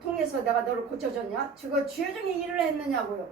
통해서 내가 너를 고쳐줬냐? 저 죄 중에 일을 했느냐고요.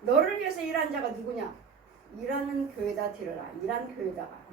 너를 위해서 일한 자가 누구냐? 일하는 교회다 드려라. 일한 교회다가.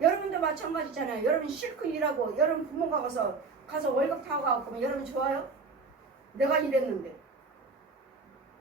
여러분도 마찬가지잖아요. 여러분 실컷 일하고 여러분 부모가 가서 월급 타고 가고 여러분 좋아요? 내가 일했는데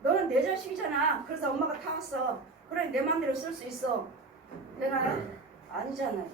너는 내 자식이잖아. 그래서 엄마가 타왔어. 그래 내 마음대로 쓸 수 있어. 되나요? 아니잖아요.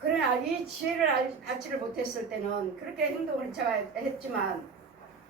그러나 이 지혜를 받지를 못했을 때는 그렇게 행동을 제가 했지만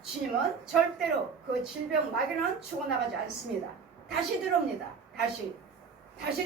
주님은 절대로 그 질병 마귀는 죽어나가지 않습니다. 다시 들어옵니다. 다시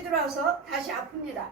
들어와서 다시 아픕니다.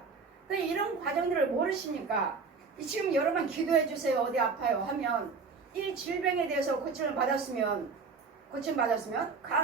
이런 과정들을 모르시니까 지금 여러분 기도해 주세요. 어디 아파요 하면 이 질병에 대해서 고침을 받았으면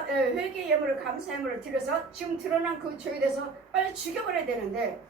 회개 예물을 감사 예물을 드려서 지금 드러난 그 죄에 대해서 빨리 죽여버려야 되는데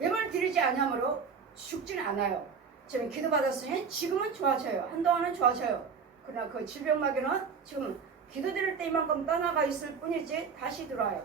예물을 드리지 않으므로 죽지는 않아요. 지금 기도 받았으니 지금은 좋아져요. 한동안은 좋아져요. 그러나 그 질병 마귀는 지금 기도 드릴 때 이만큼 떠나가 있을 뿐이지 다시 들어와요.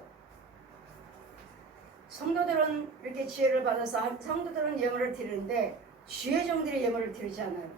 성도들은 이렇게 지혜를 받아서 성도들은 예물을 드리는데 주의종들이 예물을 드리지 않아요.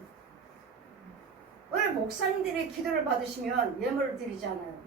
왜 목사님들이 기도를 받으시면 예물을 드리지 않아요?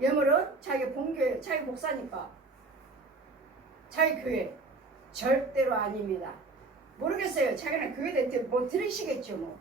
예물은 자기 본교회, 자기 목사니까, 자기 교회. 절대로 아닙니다. 모르겠어요. 자기는 교회에 뭐 드리시겠죠. 뭐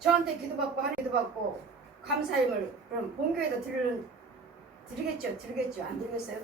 저한테 기도받고 하는 기도받고 감사임을 그럼 본교회도 드리겠죠. 안 드리겠어요?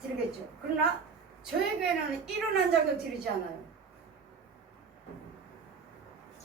드리겠죠. 그러나 저희 교회는 1원 한 장도 드리지 않아요.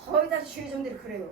거의 다 주의종들이 그래요.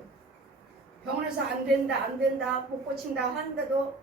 병원에서 안 된다 못 고친다 하는데도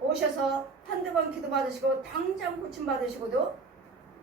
오셔서 한두 번 기도 받으시고 당장 고침 받으시고도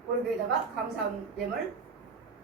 우리 교회다가 감사한 예물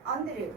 안 드려요.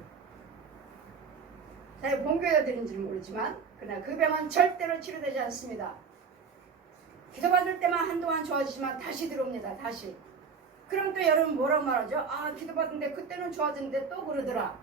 자기 본교회가 드린지는 모르지만 그러나 그 병은 절대로 치료되지 않습니다. 기도받을 때만 한동안 좋아지지만 다시 들어옵니다. 다시. 그럼 또 여러분 뭐라고 말하죠? 아 기도받는데 그때는 좋아졌는데 또 그러더라.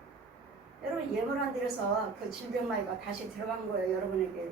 여러분 예물 안 드려서 그 질병마이가 다시 들어간 거예요. 여러분에게.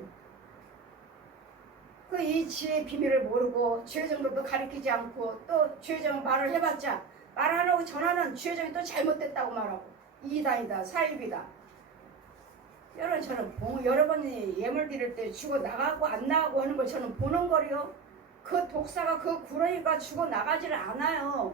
그 이 지혜의 비밀을 모르고 주의정도 가르치지 않고 또 주의정 말을 해봤자 말 안 하고 전하는 주의정이 또 잘못됐다고 말하고 이단이다 사입이다. 여러분 저는 여러분이 예물 드릴 때 죽어 나가고 안 나가고 하는 걸 저는 보는 거리요. 그 독사가 그 구렁이가 죽어 나가지를 않아요.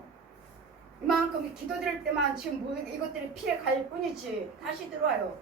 이만큼 기도 드릴 때만 지금 이것들이 피해 갈 뿐이지 다시 들어와요.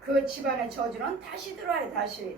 그 집안의 저주는 다시 들어와요. 다시.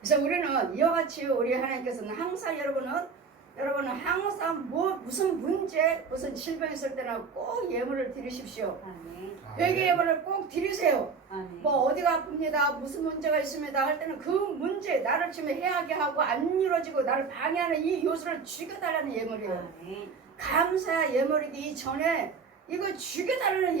그래서 우리는 이와 같이 우리 하나님께서는 항상 여러분은 항상 무슨 문제 무슨 질병 있을 때나 꼭 예물을 드리십시오. 아멘. 회개 예물을 꼭 드리세요. 아멘. 뭐 어디가 아픕니다 무슨 문제가 있습니다 할 때는 그 문제 나를 지금 해하게 하고 안 이루어지고 나를 방해하는 이 요소를 죽여달라는 예물이에요. 아멘. 감사야 예물이기 전에 이거 죽여달라는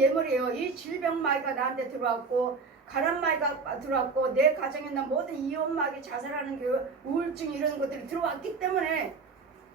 예물이에요. 이 질병마이가 나한테 들어왔고 가난마이가 들어왔고 내 가정에 있는 모든 이혼마귀 자살하는 그 우울증 이런 것들이 들어왔기 때문에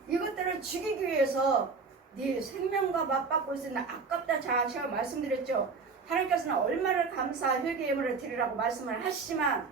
이것들을 죽이기 위해서 네 생명과 맞받고 있으니 아깝다. 제가 말씀드렸죠. 하나님께서는 얼마나 감사 회개 예물을 드리라고 말씀을 하시지만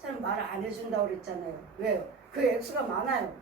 저는 말을 안 해준다고 그랬잖아요. 왜요? 그 액수가 많아요.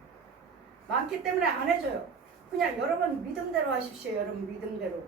많기 때문에 안 해줘요. 그냥 여러분 믿음대로 하십시오. 여러분 믿음대로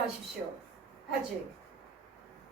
하십시오. 하지.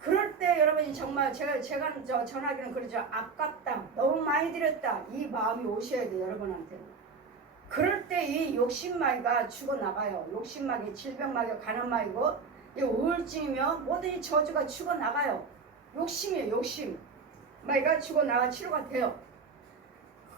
그럴 때 여러분이 정말 제가 전하기는 그러죠. 아깝다. 너무 많이 드렸다. 이 마음이 오셔야 돼요. 여러분한테. 그럴 때 이 욕심마귀가 죽어나가요. 욕심마귀, 질병마귀, 가난마귀고 이 우울증이며 모든 이 저주가 죽어나가요. 욕심이에요. 욕심. 마귀가 죽어나가 치료가 돼요.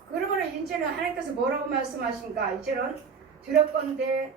그러면 이제는 하나님께서 뭐라고 말씀하신가? 이제는 드렸건대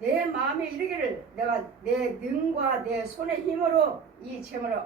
내 마음에 이르기를 내가 내 능과 내 손의 힘으로 이 재물을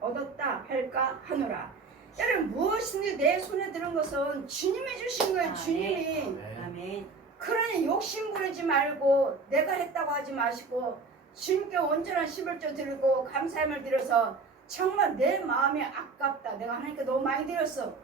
얻었다 할까 하노라. 여러분 무엇인지 내 손에 드는 것은 주님이 주신 거예요. 주님이. 아멘. 그러니 욕심 부리지 말고 내가 했다고 하지 마시고 주님께 온전한 11조 드리고 감사함을 드려서 정말 내 마음이 아깝다. 내가 하나님께 너무 많이 드렸어.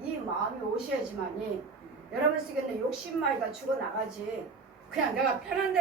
이 마음이 오셔야지만이 여러분 속에 욕심마귀가 죽어나가지. 그냥 내가 편한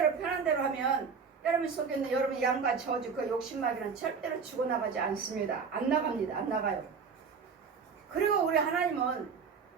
대로 하면 여러분 속에 있는 여러분 양과 저주 그 욕심마귀는 절대로 죽어나가지 않습니다. 안 나갑니다. 안 나가요. 그리고 우리 하나님은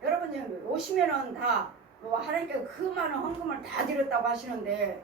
여러분이 오시면은 다 하나님께 그 많은 헌금을 다 드렸다고 하시는데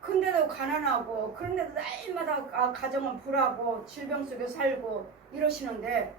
근데도 가난하고 그런데도 날마다 가정은 불하고 질병 속에 살고 이러시는데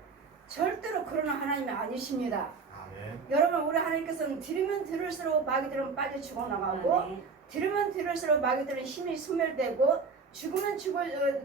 절대로 그런 하나님이 아니십니다. 아멘. 여러분 우리 하나님께서는 드리면 드릴수록 마귀들은 빠져 죽어나가고 아멘. 드리면 드릴수록 마귀들은 힘이 소멸되고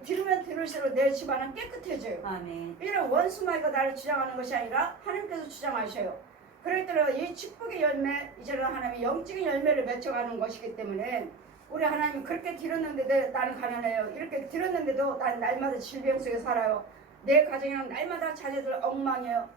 드리면 드릴수록 내 집안은 깨끗해져요. 아멘. 이런 원수 마귀가 나를 주장하는 것이 아니라 하나님께서 주장하셔요. 그랬더니 이 축복의 열매 이제는 하나님이 영적인 열매를 맺혀가는 것이기 때문에 우리 하나님이 그렇게 드렸는데도 나는 가난해요. 이렇게 드렸는데도 나는 날마다 질병 속에 살아요. 내 가정에는 날마다 자녀들 엉망이에요.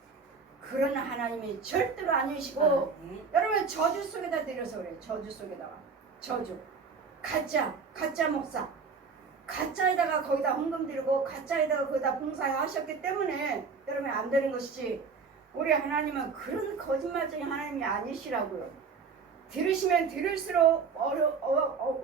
그런 하나님이 절대로 아니시고 아멘. 여러분 저주 속에다 드려서 그래요. 저주 속에다가 저주 가짜 목사 가짜에다가 거기다 헌금 드리고 가짜에다가 거기다 봉사하셨기 때문에 여러분 안 되는 것이지 우리 하나님은 그런 거짓말쟁이 하나님이 아니시라고요. 들으시면 들을수록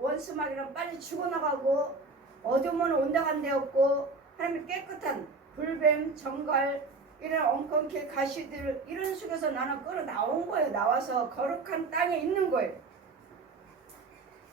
원수마귀는 빨리 죽어나가고 어둠은 온당한 데 없고 하나님이 깨끗한 불뱀, 정갈 이런 엉겅퀴 가시들 이런 속에서 나는 끌어 나온 거예요. 나와서 거룩한 땅에 있는 거예요.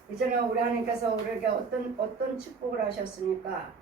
이제는 우리 하나님께서 우리에게 어떤 축복을 하셨습니까?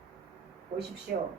보십시오.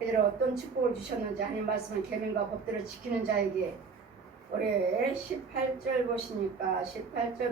이제 어떤 축복을 주셨는지 하나님 말씀은 계명과 법들을 지키는 자에게 우리 18절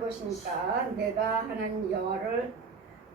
보시니까 내가 하나님 여호와를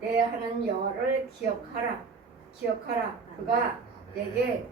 내 하나님 여호와를 기억하라. 그가 내게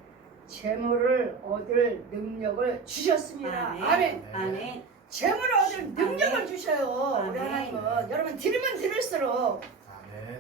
재물을 얻을 능력을 주셨습니다. 아멘. 아멘. 재물을 얻을 능력을 아멘. 주셔요. 우리 아멘. 하나님은 여러분 드리면 드릴수록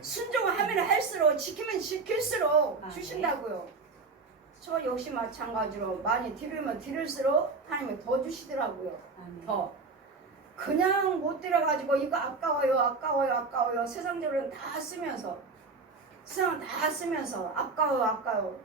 순종하면 할수록 지키면 지킬수록 아멘. 주신다고요. 저 역시 마찬가지로 많이 드리면 드릴수록 하나님이 더 주시더라고요. 아멘. 더. 그냥 못 드려가지고 이거 아까워요. 세상적으로는 다 쓰면서 아까워.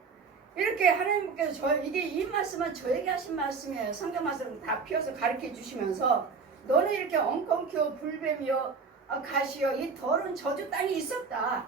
이렇게 하나님께서 이게 이 말씀은 저에게 하신 말씀이에요. 성경 말씀을 다 피워서 가르쳐 주시면서 너는 이렇게 엉겅퀴어 불뱀이여 가시여 이 더러운 저주 땅이 있었다.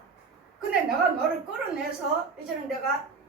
근데 내가 너를 끌어내서 이제는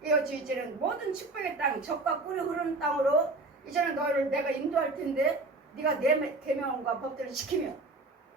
이제는 모든 축복의 땅, 젖과 꿀이 흐르는 땅으로 이제는 너를 내가 인도할 텐데 네가 내 계명과 법들을 지키며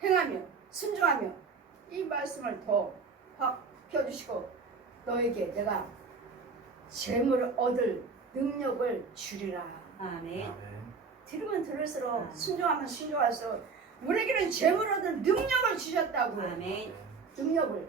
행하며 순종하며 이 말씀을 더 확 펴주시고 너에게 내가 재물을 얻을 능력을 주리라. 아멘. 들으면 들을수록 순종하면 순종할수록 우리에게는 재물 얻을 능력을 주셨다고. 아멘. 능력을.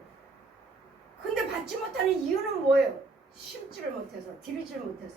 근데 받지 못하는 이유는 뭐예요? 심지를 못해서, 드리지를 못해서,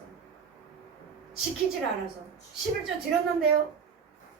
지키질 않아서. 11조 드렸는데요.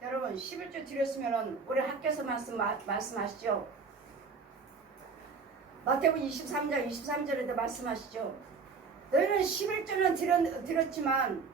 여러분 11조 드렸으면 우리 학교에서 말씀하시죠. 마태복음 23절에도 말씀하시죠. 너희는 11조는 드렸지만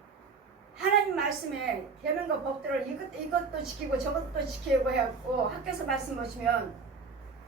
하나님 말씀에 계명과 법들을 이것도 지키고 저것도 지키고 해갖고 학교에서 말씀 보시면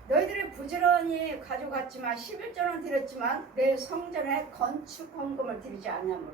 너희들이 부지런히 가져갔지만 11조는 드렸지만 내 성전에 건축 헌금을 드리지 않냐므로.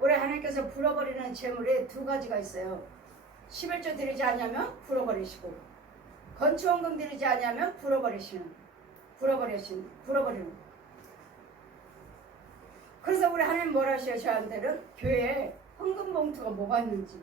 우리 하나님께서 불어버리는 재물이 두 가지가 있어요. 11조 드리지 않냐면 불어버리시고 건축 헌금 드리지 않냐면 불어버리는. 그래서 우리 하나님 뭐라 하셔요? 저한테는 교회에 헌금 봉투가 뭐가 있는지.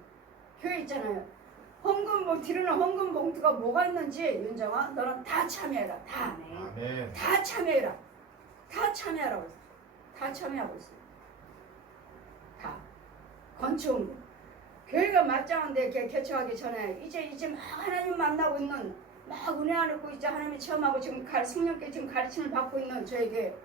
교회 있잖아요. 드리는 헌금 봉투가 뭐가 있는지 윤정아 너는 다 참여해라. 다 참여해라. 다 참여하라고 했어요. 다 참여하고 있어요. 다. 건축 교회가 맞짱한데 개척하기 전에 이제 막 하나님 만나고 있는 막 은혜 안에 있고 이제 하나님 체험하고 지금 성령께 지금 가르침을 받고 있는 저에게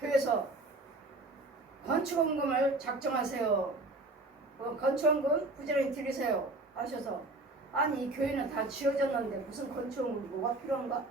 교회에서 건축원금을 작정하세요. 건축원금 부지런히 드리세요 하셔서 아니 이 교회는 다 지어졌는데 무슨 건축원금 뭐가 필요한가?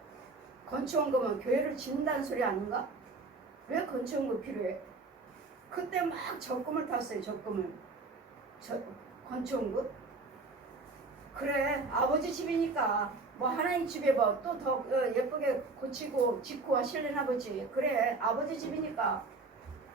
건축원금은 교회를 짓는다는 소리 아닌가? 왜 건축원금 필요해? 그때 막 적금을 탔어요. 건축원금? 그래 아버지 집이니까 뭐 하나님 집에 뭐 또 더 예쁘게 고치고 짓고 하실래나 아버지 그래 아버지 집이니까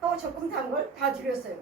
하고 적금 탄 걸 다 드렸어요.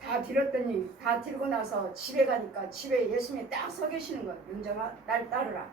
다 드렸더니 다 드리고 나서 집에 가니까 집에 예수님이 딱 서 계시는 거예요. 윤정아 날 따르라.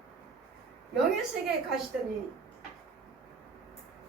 영의 세계에 가시더니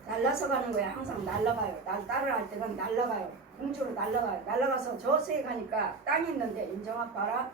날라서 가는 거야. 항상 날라가요. 날 따르라 할 때는 날라가요. 공주로 날라가요. 날라가서 저 세계 가니까 땅이 있는데 윤정아 봐라.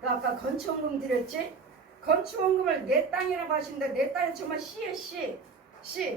너 아까 건축원금 드렸지? 건축원금을 내 땅이라고 하시는데 내 땅이 정말 씨에 씨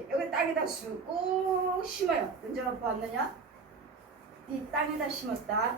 여기 땅에다 쑥 심어요. 윤정아 봤느냐? 네 땅에다 심었다.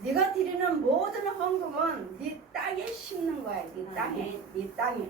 네가 드리는 모든 헌금은 네 땅에 심는 거야. 네 땅에.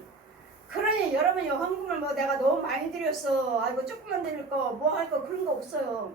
그러니 여러분 이 헌금을 뭐 내가 너무 많이 드렸어. 아이고 조금만 드릴 거 뭐 할 거 그런 거 없어요.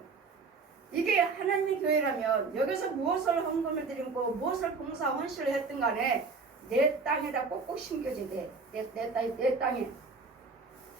이게 하나님의 교회라면 여기서 무엇을 헌금을 드리고 무엇을 봉사 헌신을 했든 간에 내 땅에다 꼭꼭 심겨져 돼. 내 땅에.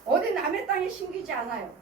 어디 남의 땅에 심기지 않아요.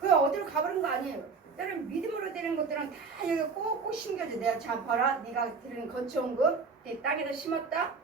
그 어디로 가버린 거 아니에요. 여러분 믿음으로 드리는 것들은 다 여기 꼭꼭 심겨져. 내가 자 봐라. 네가 드리는 건축원금 네 땅에다 심었다.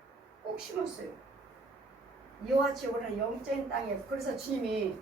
꼭 심었어요. 이와 같이 우리는 영적인 땅에. 그래서 주님이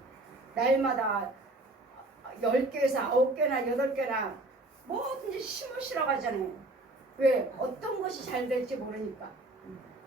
날마다 10개에서 9개나 8개나 뭐든지 심으시라고 하잖아요. 왜? 어떤 것이 잘 될지 모르니까.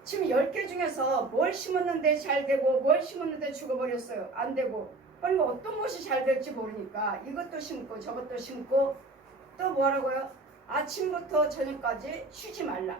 지금 10개 중에서 뭘 심었는데 잘 되고 뭘 심었는데 죽어버렸어요. 안 되고. 그러니까 어떤 것이 잘 될지 모르니까 이것도 심고 저것도 심고 또 뭐라고요? 아침부터 저녁까지 쉬지 말라.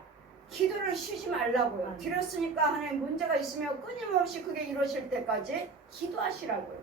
기도를 쉬지 말라고요. 아멘. 드렸으니까 하나님 문제가 있으면 끊임없이 그게 이루어질 때까지 기도하시라고요.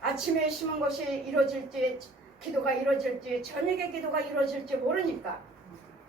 아침에 심은 것이 이루어질지, 기도가 이루어질지, 저녁에 기도가 이루어질지 모르니까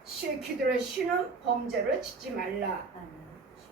기도를 쉬는 범죄를 짓지 말라. 아멘.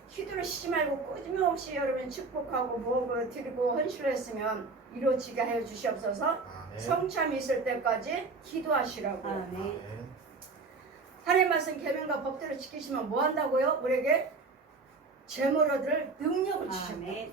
기도를 쉬지 말고 끊임없이 여러분 축복하고 뭐고 드리고 헌신을 했으면 이루어지게 하여 주시옵소서. 아멘. 성참이 있을 때까지 기도하시라고요. 아멘. 아멘. 하나님 말씀 계명과 법대로 지키시면 뭐 한다고요? 우리에게 재물 얻을 능력을 주신다. 아멘. 아멘.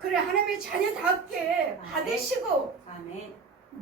그래 하나님의 자녀답게 받으시고 아멘.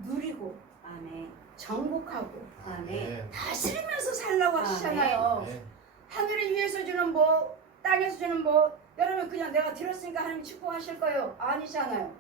누리고 아멘. 정복하고 아멘. 다스리면서 살라고 하시잖아요. 아멘. 하늘 위에서 주는 뭐 땅에서 주는 뭐 여러분 그냥 내가 들었으니까 하나님 축복하실 거예요? 아니잖아요.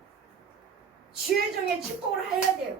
주의 종의 축복을 해야 돼요.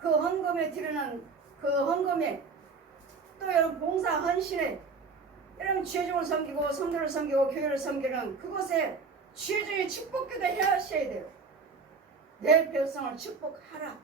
그 헌금에 드리는 그 헌금에 또 여러분 봉사 헌신에 여러분 주의 종을 섬기고 성도를 섬기고 교회를 섬기는 그곳에 주의 종의 축복기도 해야 하셔야 돼요. 내 백성을 축복하라.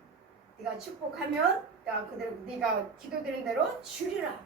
네가 축복하면 내가 그대로 네가 기도드린 대로 주리라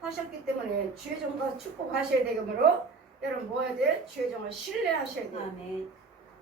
하셨기 때문에 주의 종과 축복하셔야 되므로 여러분 뭐 해야 돼? 주의 종을 신뢰하셔야 돼요. 아멘.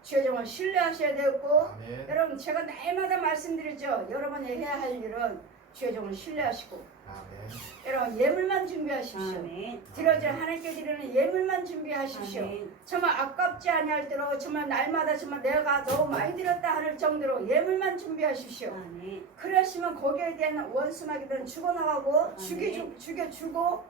주의 종을 신뢰하셔야 되고 아멘. 여러분 제가 날마다 말씀드리죠. 여러분이 해야 할 일은 주의 종을 신뢰하시고 아멘. 여러분 예물만 준비하십시오. 아멘. 드려질 하나님께 드리는 예물만 준비하십시오. 아멘. 정말 아깝지 아니할 대로 정말 날마다 정말 내가 너무 많이 드렸다 할 정도로 예물만 준비하십시오. 아멘. 그러시면 거기에 대한 원수마귀들은 죽어나가고 죽여주고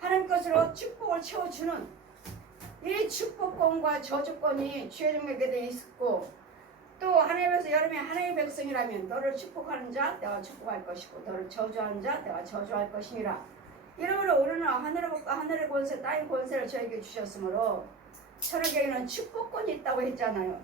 하나님 것으로 축복을 채워주는 이 축복권과 저주권이 주의 종에게 있고 또 하나님에서 여러분이 하나님의 백성이라면 너를 축복하는 자 내가 축복할 것이고 너를 저주하는 자 내가 저주할 것이니라. 이러므로 우리는 하늘의 복과 하늘의 권세 땅의 권세를 저에게 주셨으므로 저에게는 축복권이 있다고 했잖아요.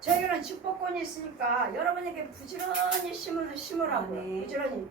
저에게는 축복권이 있으니까 여러분에게 부지런히 심으라고요. 아멘. 부지런히.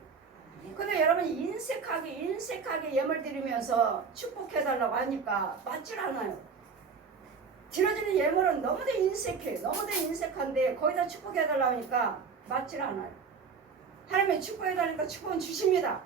근데 여러분이 인색하게 예물 드리면서 축복해달라고 하니까 맞질 않아요. 드려지는 예물은 너무도 인색해. 너무도 인색한데 거기다 축복해달라고 하니까 맞질 않아요. 하나님이 축복해달라니까 축복은 주십니다.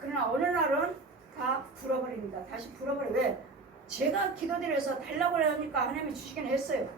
그러나 어느 날은 다 불어버립니다. 다시 불어버려. 왜? 제가 기도드려서 달라고 하니까 하나님이 주시긴 했어요.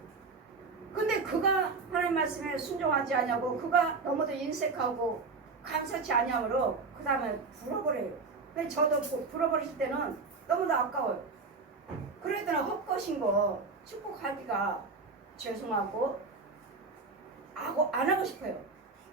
근데 그가 하나님 말씀에 순종하지 않냐고 그가 너무도 인색하고 감사치 않냐므로 그 다음에 불어버려요. 근데 저도 불어버리실 때는 너무도 아까워요. 그러더니 헛것인 거 축복하기가 죄송하고 안 하고 싶어요.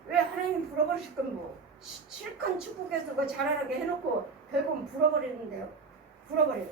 왜 하나님이 불어버리실 건 뭐 실컷 축복해서 그 잘하게 해놓고 결국은 불어버리는데요. 불어버려요.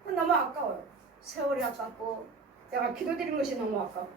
그건 너무 아까워요. 세월이 아깝고 내가 기도드린 것이 너무 아깝고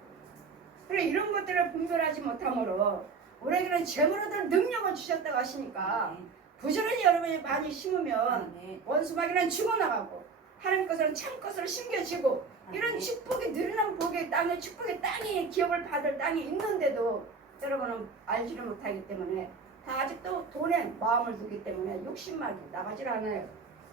그래 이런 것들을 분별하지 못함으로 우리에게는 재물 얻을 능력을 주셨다고 하시니까 부지런히 여러분이 많이 심으면 아멘. 원수마귀는 죽어나가고 하나님 것은 참 것으로 심겨지고 이런 아멘. 축복이 늘어난 복의 땅에 축복의 땅이 기업을 받을 땅이 있는데도 여러분은 알지를 못하기 때문에 다 아직도 돈에 마음을 두기 때문에 욕심마귀 나가질 않아요.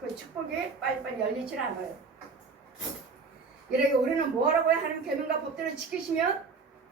그 축복이 빨리빨리 열리질 않아요. 이렇게 우리는 뭐라고요? 하나님 계명과 법대로 지키시면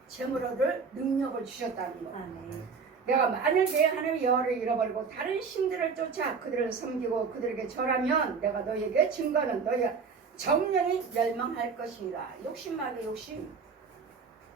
재물 얻을 능력을 주셨다는 거. 아멘. 내가 만약에 하나님의 여호와를 잃어버리고 다른 신들을 쫓아 그들을 섬기고 그들에게 절하면 내가 너희에게 증거는 너희 정령이 멸망할 것입니다. 욕심마귀 욕심.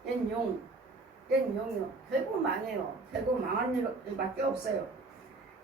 얜 용이요. 결국 망해요. 결국 망하는 일밖에 없어요.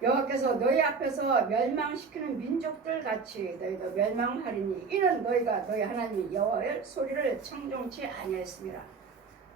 여호와께서 너희 앞에서 멸망시키는 민족들 같이 너희도 멸망하리니 이는 너희가 너희 하나님 여호와의 소리를 청종치 아니했습니다.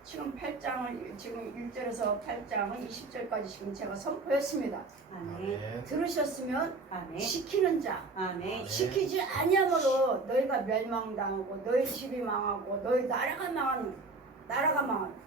지금 8장을 지금 1절에서 8장 20절까지 지금 제가 선포했습니다. 아멘. 들으셨으면 아멘. 시키는 자 아멘. 시키지 아니함으로 너희가 멸망당하고 너희 집이 망하고 너희 나라가 망하는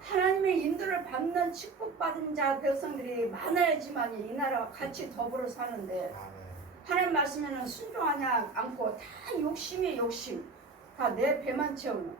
하나님의 인도를 받는 축복받은 자 백성들이 많아야지만 이 나라가 같이 더불어 사는데 아멘. 하나님 말씀에는 순종하냐 않고 다 욕심이 욕심 다 내 배만 채우는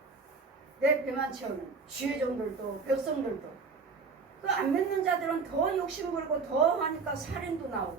주의 종들도 백성들도 그 안 믿는 자들은 더 욕심 부리고 더 하니까 살인도 나오고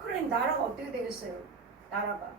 그래 나라가 어떻게 되겠어요? 나라가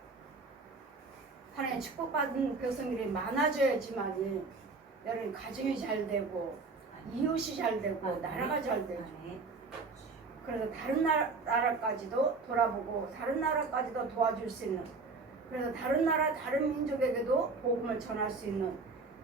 하나님 축복받은 백성들이 많아져야지만이 여러분 가정이 잘 되고 이웃이 잘 되고 나라가 잘 되죠. 아멘. 그래서 다른 나라까지도 돌아보고 다른 나라까지도 도와줄 수 있는, 그래서 다른 나라 다른 민족에게도 복음을 전할 수 있는,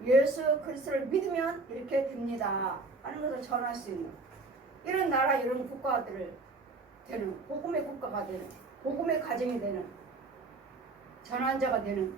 예수 그리스도를 믿으면 이렇게 됩니다 하는 것을 전할 수 있는 이런 나라 이런 국가들을 되는, 복음의 국가가 되는, 복음의 가정이 되는, 전환자가 되는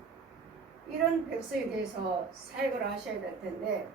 이런 백성에 대해서 사역을 하셔야 될 텐데,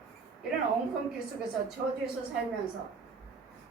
이런 엉컴기 속에서 저주에서 살면서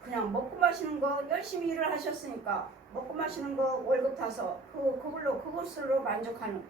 그냥 먹고 마시는 거 열심히 일을 하셨으니까 먹고 마시는 거 월급 타서 그것으로 만족하는,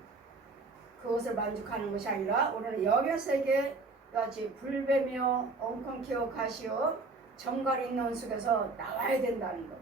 그것을 만족하는 것이 아니라 오늘은 영의 세계 같이 불배며 엉컴기어 가시어 정갈이 있는 속에서 나와야 된다는 것.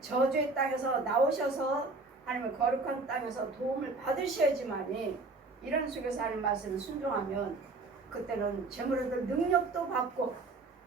저주의 땅에서 나오셔서 하나님의 거룩한 땅에서 도움을 받으셔야지만이 이런 속에서 하는 말씀을 순종하면 그때는 재물 얻을 능력도 받고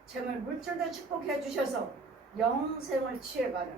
재물 물질도 축복해 주셔서 영생을 취해가는,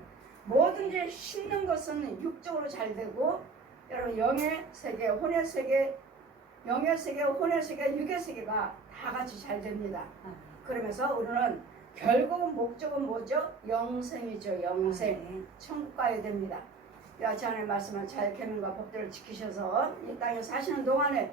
뭐든지 심는 것은 육적으로 잘 되고 여러분 영의 세계, 혼의 세계, 영의 세계, 혼의 세계, 육의 세계가 다 같이 잘 됩니다. 그러면서 우리는 결국 목적은 뭐죠? 영생이죠. 영생. 천국 가야 됩니다. 야지 하나님의 말씀을 잘 계명과 법들을 지키셔서 이 땅에 사시는 동안에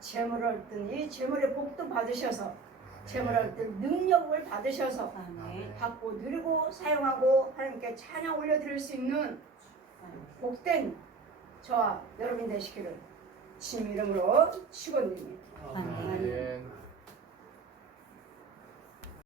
재물을 얻든 이 재물의 복도 받으셔서 재물을 얻든 능력을 받으셔서 받고 누리고 사용하고 하나님께 찬양 올려드릴 수 있는 복된 저와 여러분 되시기를 주님 이름으로 축원드립니다. 아멘.